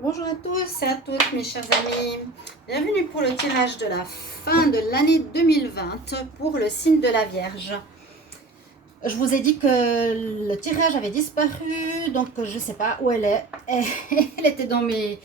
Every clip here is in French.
Bonjour à tous et à toutes mes chers amis, bienvenue pour le tirage de la fin de l'année 2020 pour le signe de la Vierge. Je vous ai dit que le tirage avait disparu, donc je ne sais pas où elle est. Elle était dans mes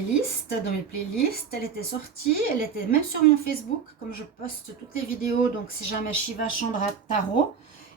listes, dans mes playlists, elle était sortie, elle était même sur mon Facebook, comme je poste toutes les vidéos, donc si jamais Shiva Chandra Tarot.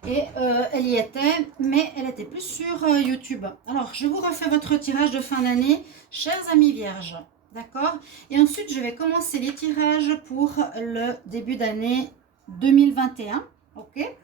Et elle y était, mais elle était plus sur YouTube. Alors, je vous refais votre tirage de fin d'année, chers amis vierges. D'accord? Et ensuite, je vais commencer les tirages pour le début d'année 2021. Ok?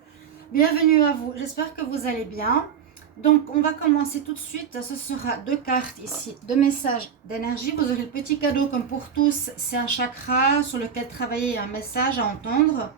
Bienvenue à vous. J'espère que vous allez bien. Donc, on va commencer tout de suite. Ce sera 2 cartes ici, 2 messages d'énergie. Vous aurez le petit cadeau, comme pour tous. C'est un chakra sur lequel travailler, un message à entendre.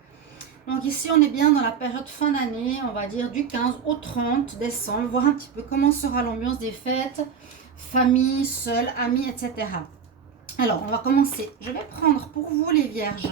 Donc ici, on est bien dans la période fin d'année, on va dire du 15 au 30 décembre, voir un petit peu comment sera l'ambiance des fêtes, famille, seul, amis, etc. Alors, on va commencer. Je vais prendre pour vous les vierges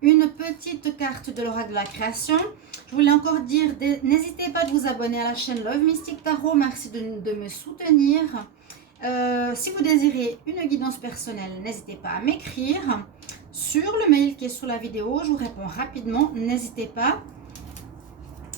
une petite carte de l'oracle de la création. Je voulais encore dire, n'hésitez pas de vous abonner à la chaîne Love Mystic Tarot, merci de me soutenir. Si vous désirez une guidance personnelle, n'hésitez pas à m'écrire sur le mail qui est sous la vidéo. Je vous réponds rapidement, n'hésitez pas.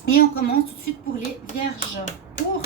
Et on commence tout de suite pour les vierges. Pour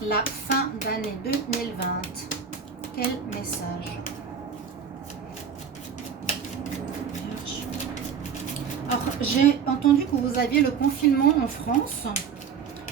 la fin d'année 2020, quel message? Vierge. Alors, j'ai entendu que vous aviez le confinement en France.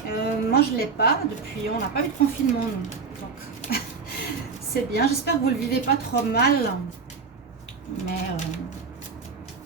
Moi, je ne l'ai pas. Depuis, on n'a pas eu de confinement, nous. Donc, c'est bien. J'espère que vous ne le vivez pas trop mal. Mais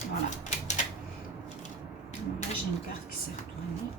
voilà. Là, j'ai une carte qui s'est retournée.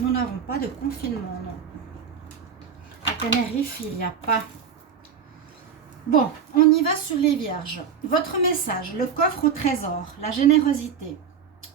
Nous n'avons pas de confinement, non. À Tenerife, il n'y a pas. Bon, on y va sur les vierges. Votre message, le coffre au trésor, la générosité.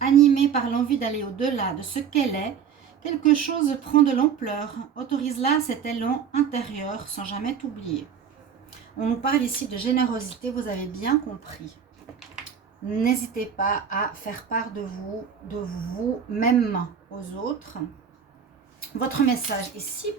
Animée par l'envie d'aller au-delà de ce qu'elle est, quelque chose prend de l'ampleur. Autorise-la cet élan intérieur sans jamais t'oublier. On nous parle ici de générosité, vous avez bien compris. N'hésitez pas à faire part de vous-même aux autres. Votre message ici,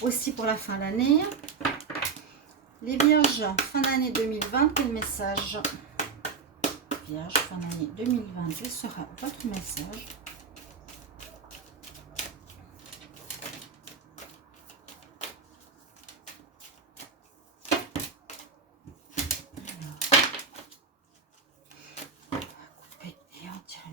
aussi pour la fin d'année. Les vierges, fin d'année 2020, quel message? Vierge, fin d'année 2020, quel sera votre message?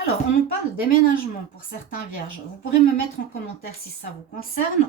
Alors, on nous parle de déménagement pour certains vierges. Vous pourrez me mettre en commentaire si ça vous concerne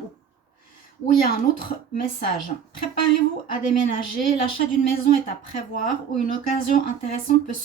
ou il y a un autre message. Préparez-vous à déménager. L'achat d'une maison est à prévoir ou une occasion intéressante peut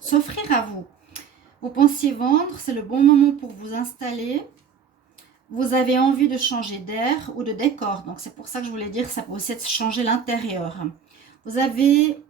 s'offrir à vous. Vous pensiez vendre, c'est le bon moment pour vous installer. Vous avez envie de changer d'air ou de décor. Donc, c'est pour ça que je voulais dire que ça peut aussi être changer l'intérieur. Vous avez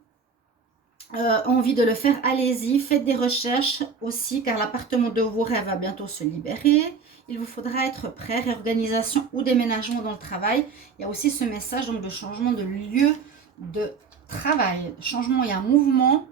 envie de le faire, allez-y, faites des recherches aussi car l'appartement de vos rêves va bientôt se libérer. Il vous faudra être prêt, réorganisation ou déménagement dans le travail. Il y a aussi ce message donc de changement de lieu de travail. Changement, il y a un mouvement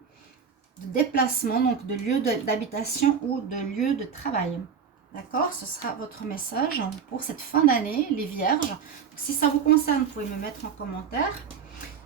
de déplacement, donc de lieu d'habitation ou de lieu de travail. D'accord? Ce sera votre message pour cette fin d'année, les vierges. Si ça vous concerne, vous pouvez me mettre en commentaire.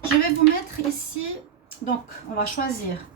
Je vais vous mettre ici... Donc, on va choisir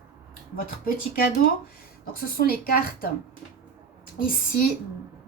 votre petit cadeau. Donc, ce sont les cartes ici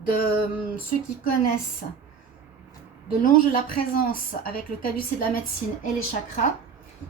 de ceux qui connaissent de l'ange de la présence avec le caducée de la médecine et les chakras.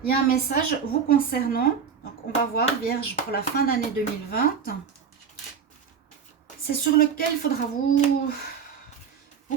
Il y a un message vous concernant. Donc, on va voir, Vierge, pour la fin d'année 2020. C'est sur lequel il faudra vous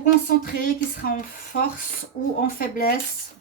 concentrer, qui sera en force ou en faiblesse.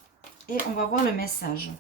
Et on va voir le message.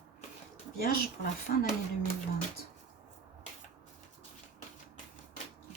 Vierge pour la fin d'année 2020.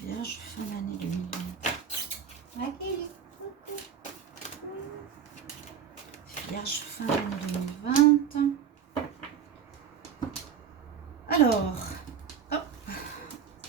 Vierge, fin d'année 2020. Vierge, fin d'année 2020. Alors, hop,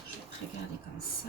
je vais regarder comme ça.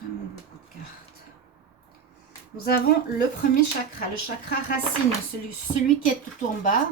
Vraiment beaucoup de cartes. Nous avons le premier chakra, le chakra racine, celui qui est tout en bas.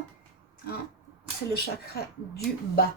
Hein, c'est le chakra du bas.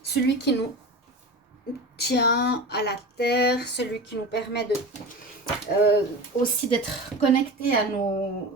Celui qui nous tient à la terre, celui qui nous permet de aussi d'être connectés à nos,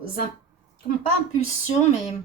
pas impulsions, mais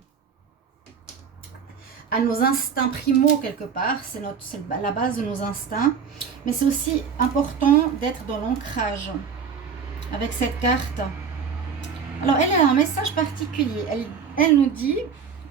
à nos instincts primaux quelque part. C'est la base de nos instincts. Mais c'est aussi important d'être dans l'ancrage avec cette carte. Alors, elle a un message particulier. Elle nous dit,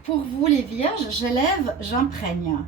pour vous les vierges, j'élève, j'imprègne.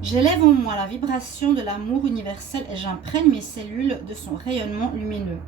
J'élève en moi la vibration de l'amour universel et j'imprègne mes cellules de son rayonnement lumineux.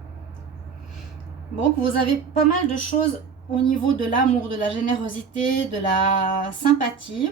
Donc, vous avez pas mal de choses au niveau de l'amour, de la générosité, de la sympathie.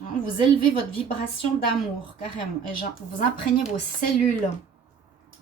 Vous élevez votre vibration d'amour, carrément. Et vous imprégnez vos cellules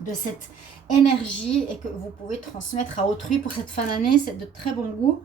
de cette énergie et que vous pouvez transmettre à autrui pour cette fin d'année. C'est de très bon goût.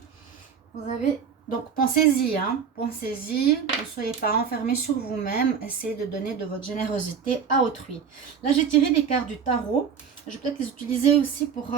Vous avez... Donc, pensez-y, pensez-y, ne soyez pas enfermés sur vous-même, essayez de donner de votre générosité à autrui. Là, j'ai tiré des cartes du tarot. Je vais peut-être les utiliser aussi pour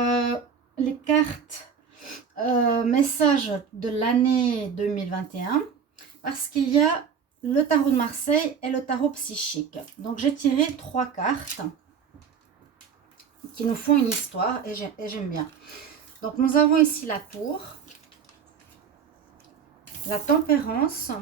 les cartes messages de l'année 2021, parce qu'il y a le tarot de Marseille et le tarot psychique. Donc, j'ai tiré 3 cartes qui nous font une histoire et j'aime bien. Donc, nous avons ici la tour, la tempérance,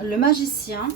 le magicien.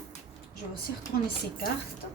Je vais aussi retourner ces cartes.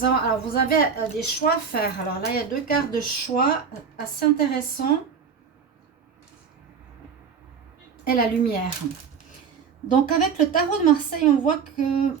Alors, vous avez des choix à faire. Alors là, il y a 2 cartes de choix assez intéressants. Et la lumière. Donc, avec le tarot de Marseille, on voit que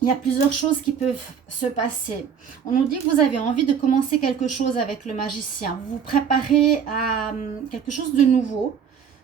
il y a plusieurs choses qui peuvent se passer. On nous dit que vous avez envie de commencer quelque chose avec le magicien. Vous vous préparez à quelque chose de nouveau.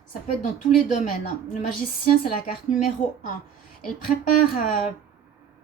Ça peut être dans tous les domaines. Le magicien, c'est la carte numéro 1. Elle prépare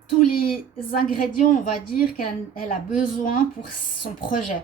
tous les ingrédients, on va dire, qu'elle a besoin pour son projet.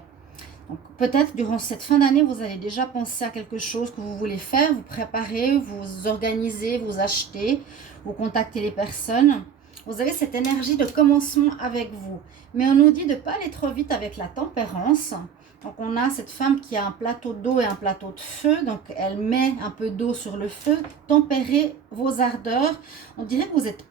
Donc, peut-être durant cette fin d'année, vous allez déjà penser à quelque chose que vous voulez faire. Vous préparez, vous organisez, vous achetez, vous contactez les personnes. Vous avez cette énergie de commencement avec vous. Mais on nous dit de ne pas aller trop vite avec la tempérance. Donc, on a cette femme qui a un plateau d'eau et un plateau de feu. Donc, elle met un peu d'eau sur le feu. Tempérez vos ardeurs. On dirait que vous êtes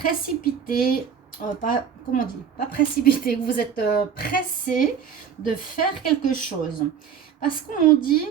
précipité. Comment on dit, pas précipité. Vous êtes pressé de faire quelque chose. Parce qu'on dit...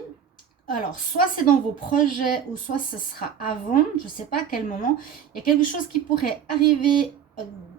Alors, soit c'est dans vos projets ou soit ce sera avant, je ne sais pas à quel moment. Il y a quelque chose qui pourrait arriver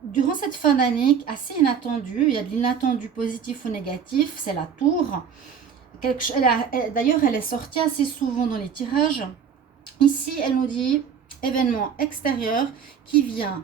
durant cette fin d'année, assez inattendu. Il y a de l'inattendu positif ou négatif, c'est la tour. D'ailleurs, elle est sortie assez souvent dans les tirages. Ici, elle nous dit événement extérieur qui vient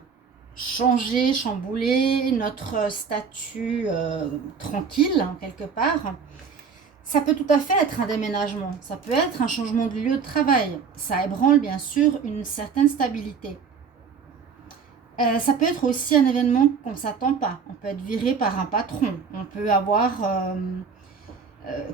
changer, chambouler notre statut tranquille, quelque part. Ça peut tout à fait être un déménagement, ça peut être un changement de lieu de travail. Ça ébranle bien sûr une certaine stabilité. Ça peut être aussi un événement qu'on ne s'attend pas. On peut être viré par un patron. On peut avoir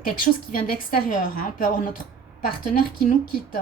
quelque chose qui vient d'extérieur. On peut avoir notre partenaire qui nous quitte.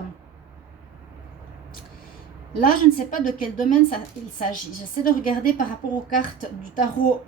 Là, je ne sais pas de quel domaine il s'agit. J'essaie de regarder par rapport aux cartes du tarot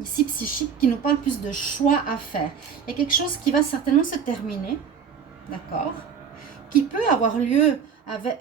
ici psychique qui nous parle plus de choix à faire. Il y a quelque chose qui va certainement se terminer, d'accord, qui peut avoir lieu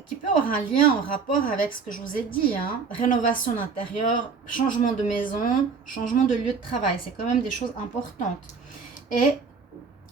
qui peut avoir un lien en rapport avec ce que je vous ai dit, rénovation d'intérieur, changement de maison, changement de lieu de travail. C'est quand même des choses importantes. Et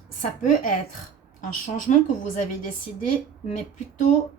ça peut être un changement que vous avez décidé, mais plutôt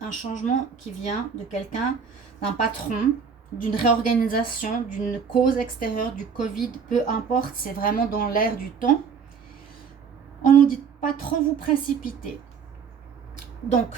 un changement qui vient de quelqu'un, d'un patron, d'une réorganisation, d'une cause extérieure, du Covid, peu importe, c'est vraiment dans l'air du temps. On nous dit pas trop vous précipiter. Donc,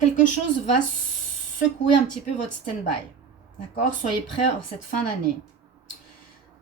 quelque chose va secouer un petit peu votre stand-by. D'accord? Soyez prêts à cette fin d'année.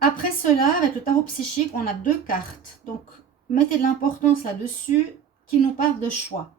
Après cela, avec le tarot psychique, on a 2 cartes. Donc, mettez de l'importance là-dessus qui nous parle de choix.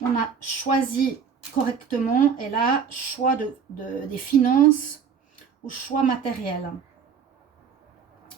On a choisi correctement et là, choix des finances ou choix matériel.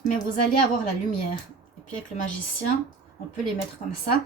Mais vous allez avoir la lumière. Et puis avec le magicien, on peut les mettre comme ça.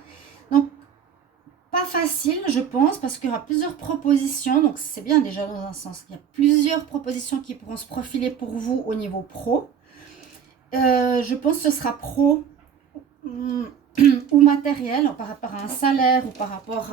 Donc, pas facile, je pense, parce qu'il y aura plusieurs propositions. Donc, c'est bien déjà dans un sens. Il y a plusieurs propositions qui pourront se profiler pour vous au niveau pro. Je pense que ce sera pro ou matériel par rapport à un salaire ou par rapport...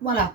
voilà.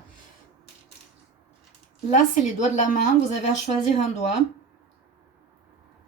Là, c'est les doigts de la main. Vous avez à choisir un doigt.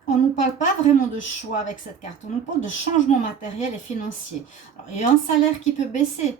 On ne nous parle pas vraiment de choix avec cette carte. On nous parle de changement matériel et financier. Alors, il y a un salaire qui peut baisser.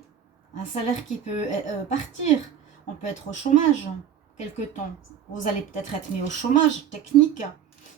Un salaire qui peut partir. On peut être au chômage quelque temps. Vous allez peut-être être mis au chômage technique.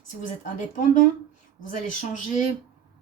Si vous êtes indépendant, vous allez changer.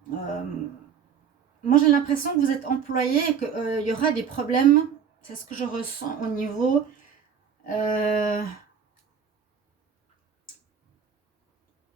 Moi, j'ai l'impression que vous êtes employé et qu'il y aura des problèmes. C'est ce que je ressens au niveau...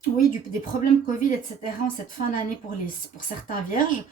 oui, des problèmes Covid, etc. en cette fin d'année pour certains vierges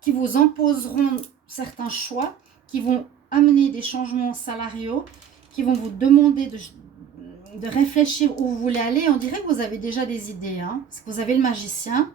qui vous imposeront certains choix, qui vont amener des changements salariaux, qui vont vous demander de réfléchir où vous voulez aller. On dirait que vous avez déjà des idées, hein, parce que vous avez le magicien.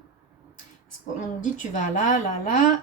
Parce qu'on nous dit tu vas là, là, là.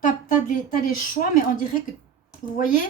T'as des choix, mais on dirait que, vous voyez,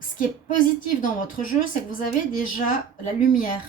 ce qui est positif dans votre jeu, c'est que vous avez déjà la lumière.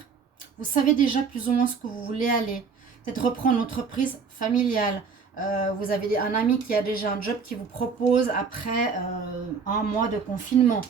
Vous savez déjà plus ou moins ce que vous voulez aller. Peut-être reprendre une entreprise familiale. Vous avez un ami qui a déjà un job qui vous propose après un mois de confinement.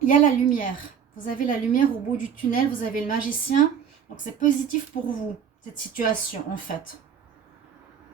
Il y a la lumière. Vous avez la lumière au bout du tunnel. Vous avez le magicien. Donc c'est positif pour vous, cette situation en fait.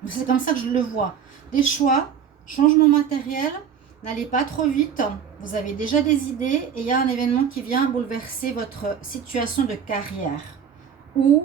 C'est comme ça que je le vois. Des choix, changement matériel. N'allez pas trop vite. Vous avez déjà des idées. Et il y a un événement qui vient bouleverser votre situation de carrière. Ou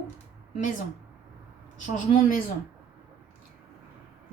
maison. Changement de maison.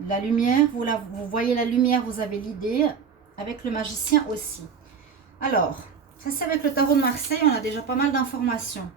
La lumière, vous voyez la lumière, vous avez l'idée, avec le magicien aussi. Alors, ça c'est avec le tarot de Marseille, on a déjà pas mal d'informations.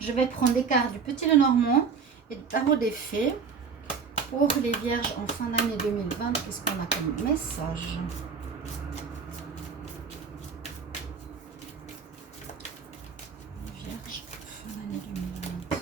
Je vais prendre des cartes du Petit Lenormand et du tarot des fées pour les vierges en fin d'année 2020. Qu'est-ce qu'on a comme message? Vierges, fin d'année 2020.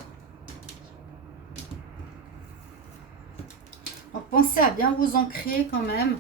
Donc, pensez à bien vous ancrer quand même.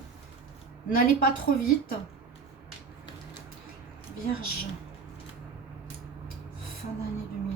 N'allez pas trop vite. Vierge. Fin d'année 2020.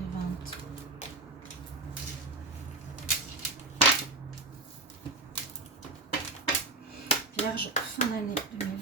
Vierge, fin d'année 2020.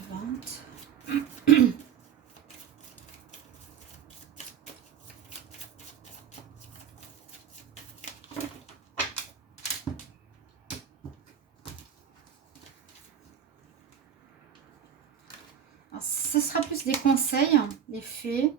Ce sera plus des conseils, des fées.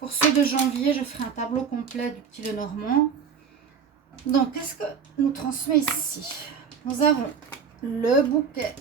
Pour ceux de janvier, je ferai un tableau complet du Petit Lenormand. Donc, qu'est-ce que nous transmet ici? Nous avons le bouquet.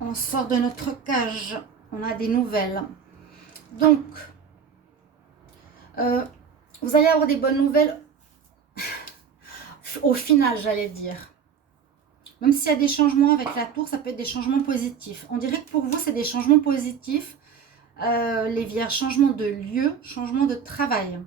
On sort de notre cage. On a des nouvelles. Donc, vous allez avoir des bonnes nouvelles au final, j'allais dire. Même s'il y a des changements avec la tour, ça peut être des changements positifs. On dirait que pour vous, c'est des changements positifs. Les vierges, changement de lieu, changement de travail.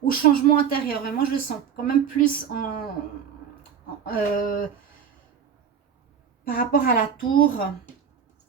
Ou changement intérieur. Mais moi, je le sens quand même plus par rapport à la tour.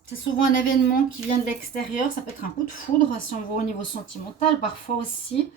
C'est souvent un événement qui vient de l'extérieur. Ça peut être un coup de foudre, si on voit au niveau sentimental, parfois aussi.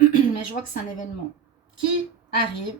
Mais je vois que c'est un événement qui arrive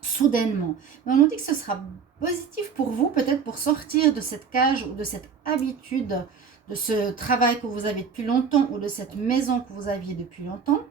soudainement. Mais on nous dit que ce sera positif pour vous, peut-être pour sortir de cette cage ou de cette habitude, de ce travail que vous avez depuis longtemps ou de cette maison que vous aviez depuis longtemps.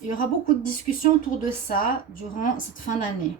Il y aura beaucoup de discussions autour de ça durant cette fin d'année.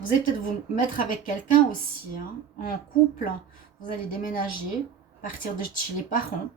Vous allez peut-être vous mettre avec quelqu'un aussi, hein, en couple. Vous allez déménager, partir de chez les parents.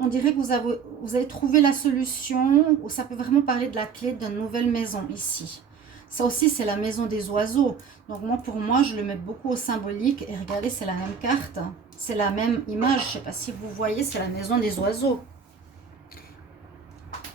On dirait que vous avez trouvé la solution, ou ça peut vraiment parler de la clé d'une nouvelle maison ici. Ça aussi, c'est la maison des oiseaux. Donc moi, pour moi, je le mets beaucoup au symbolique. Et regardez, c'est la même carte. C'est la même image. Je ne sais pas si vous voyez, c'est la maison des oiseaux.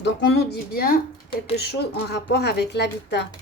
Donc on nous dit bien quelque chose en rapport avec l'habitat.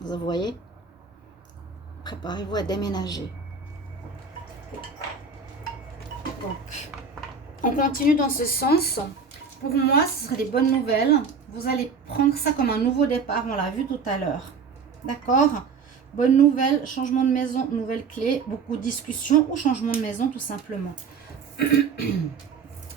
Vous voyez? Préparez-vous à déménager. Donc, on continue dans ce sens. Pour moi, ce serait des bonnes nouvelles. Vous allez prendre ça comme un nouveau départ. On l'a vu tout à l'heure. D'accord? Bonne nouvelle, changement de maison, nouvelle clé, beaucoup de discussions ou changement de maison tout simplement.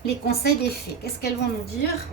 Les conseils des fées, qu'est-ce qu'elles vont nous dire?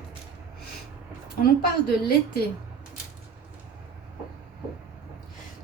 On nous parle de l'été.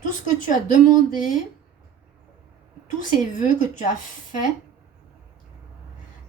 tout ce que tu as demandé, tous ces vœux que tu as faits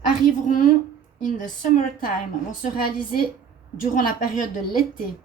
arriveront in the summertime, vont se réaliser durant la période de l'été.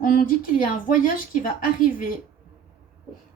On nous dit qu'il y a un voyage qui va arriver,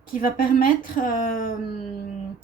qui va permettre un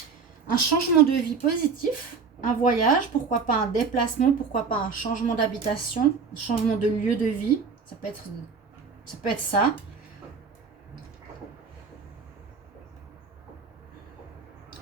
changement de vie positif, un voyage, pourquoi pas un déplacement, pourquoi pas un changement d'habitation, un changement de lieu de vie, ça peut être ça.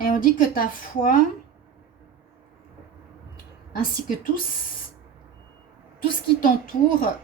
Et on dit que ta foi, ainsi que tout ce qui t'entoure,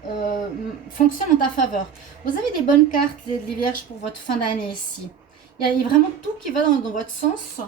fonctionne en ta faveur. Vous avez des bonnes cartes, les vierges, pour votre fin d'année ici. Il y a vraiment tout qui va dans votre sens.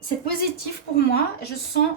C'est positif pour moi. Je sens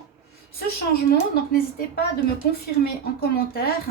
ce changement. Donc, n'hésitez pas de me confirmer en commentaire.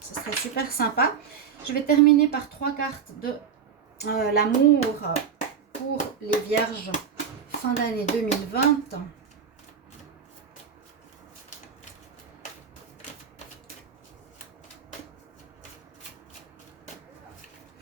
Ce serait super sympa. Je vais terminer par 3 cartes de l'amour pour les vierges fin d'année 2020.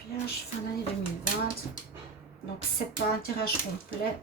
Vierge fin d'année 2020. Donc, c'est pas un tirage complet.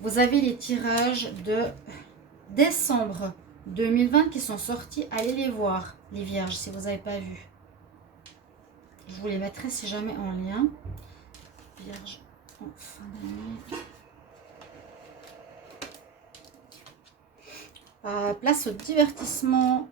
Vous avez les tirages de décembre 2020 qui sont sortis. Allez les voir, les vierges, si vous n'avez pas vu. Je vous les mettrai si jamais en lien. Vierge en fin d'année. Place au divertissement.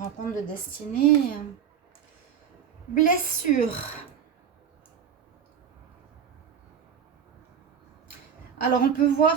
Rencontre de destinée. Blessure. Alors, on peut voir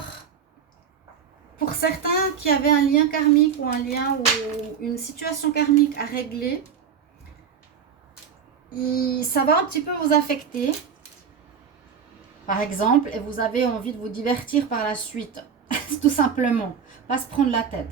pour certains qui avaient un lien karmique ou un lien ou une situation karmique à régler, ça va un petit peu vous affecter. Par exemple, et vous avez envie de vous divertir par la suite, tout simplement, pas se prendre la tête.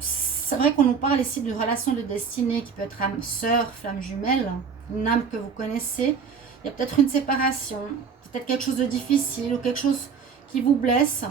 C'est vrai qu'on nous parle ici d'une relation de destinée qui peut être âme sœur, flamme jumelle, une âme que vous connaissez. Il y a peut-être une séparation, peut-être quelque chose de difficile ou quelque chose qui vous blesse.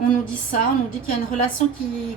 On nous dit ça, on nous dit qu'il y a une relation qui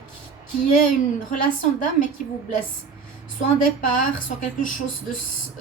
est une relation d'âme mais qui vous blesse. Soit un départ, soit quelque chose de ce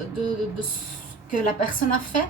que la personne a fait.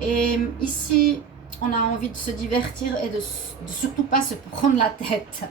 Et ici, on a envie de se divertir et de surtout pas se prendre la tête.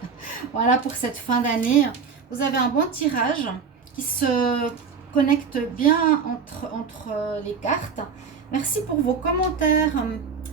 Voilà pour cette fin d'année. Vous avez un bon tirage qui se connecte bien entre les cartes. Merci pour vos commentaires.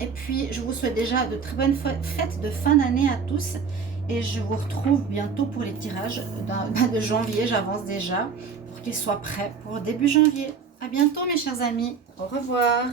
Et puis, je vous souhaite déjà de très bonnes fêtes de fin d'année à tous. Et je vous retrouve bientôt pour les tirages de janvier. J'avance déjà pour qu'ils soient prêts pour début janvier. À bientôt mes chers amis. Au revoir.